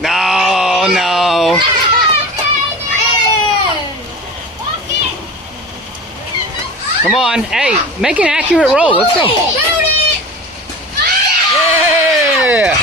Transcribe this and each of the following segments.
No, no. Come on. Hey, make an accurate roll. Let's go. Yeah.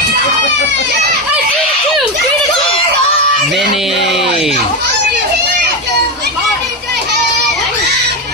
Vinny.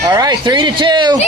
All right, 3-2.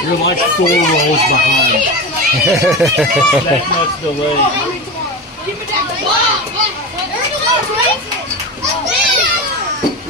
You're like 4 rolls behind. That much delay.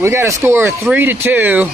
We got a score of 3-2.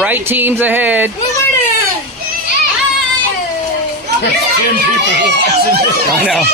Right team's ahead. 10 people watching this. I know.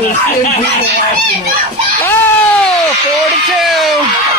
There's 10 people watching it. Oh, 4-2.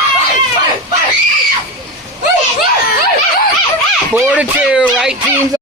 4-2. Right team's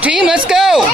team. Let's go.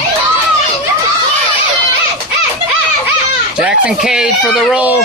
Jackson Cade for the roll.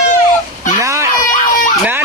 Not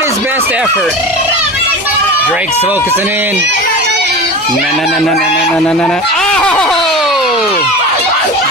his best effort. Drake's focusing in. No. Oh!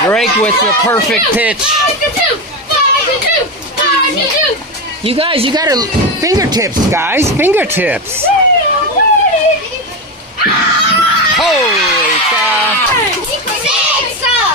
Drake with the perfect pitch. You guys, you gotta fingertips, guys. Fingertips. Holy cow.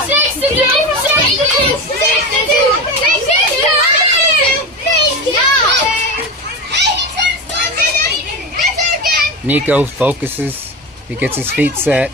6-2. Nico focuses. He gets his feet set.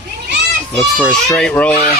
Looks for a straight roll.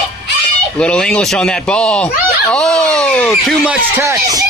Little English on that ball. Oh, too much touch.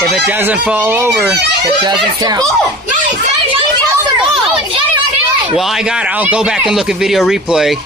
If it doesn't fall over, it doesn't count. Well, I'll go back and look at video replay.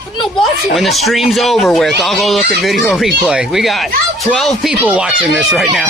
When the stream's over with, I'll go look at video replay. We got 12 people watching this right now.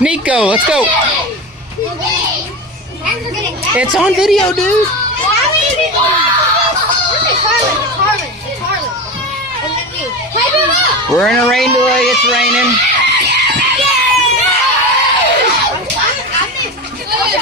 Nico, let's go. It's on video, dude. We're in a rain delay. It's raining.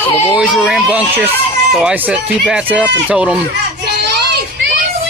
The boys were rambunctious, so I set 2 bats up and told them,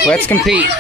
let's compete.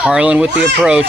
Harlan with the approach.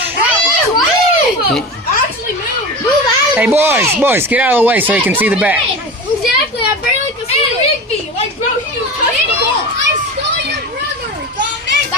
Hey, boys, get out of the way so you can see the bat. Exactly, I barely can see Rigby. Like, bro, he was touching the ball. I stole your brother. Don't miss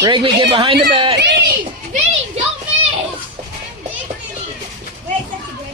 it. Rigby, get behind the bat. Vinny, don't miss.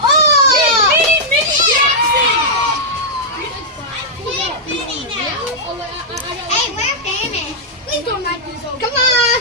Oh! Vinny Jackson. Vinny now. Hey, we're famous. Please don't knock this over. Come on.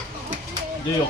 Deal.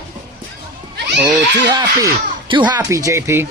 Oh, too happy, JP.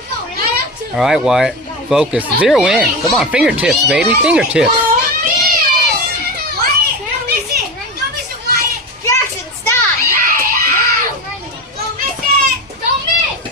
All right, Wyatt, focus. 0 in. Come on, fingertips, baby, fingertips.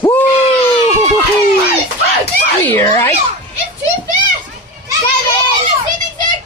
Woo! You're right. It's too fast. 7.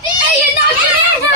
Hey, you knocked it over.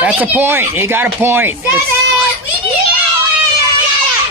That's a point. He got a point.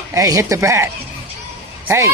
Hey, hit the bat. Hey,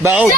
Bo.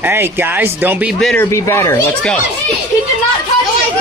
Hey, guys, don't be bitter, be better. Let's go. He did not touch it.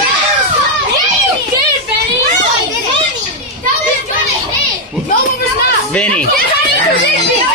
Vinny.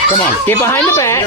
Come on, get behind the bat.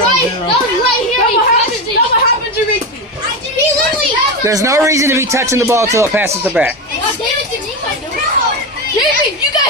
There's no reason to be touching the ball until it passes the bat. You guys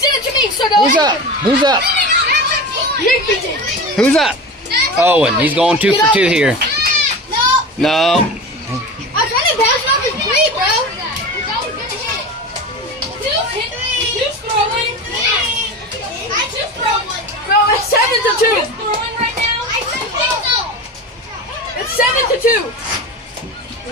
did it to me, so don't. Who's up? Owen, he's going 2 for 2 here. No. I'm trying to bounce off his plate, bro.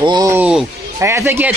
Oh, hey, I think you had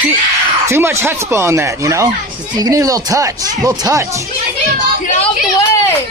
too much chutzpah on that, you know? You need a little touch. A little touch. Get out the way!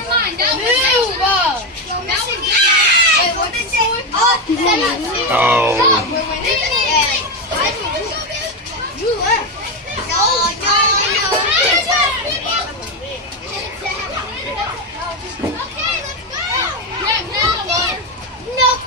Oh.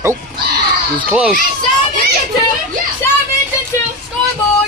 Oh, it was close. 7-2 scoreboard.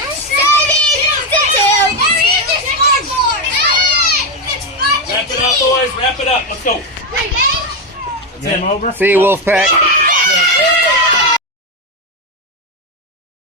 Wrap it up, boys. Wrap it up. Let's go. Game over. See you, Wolfpack.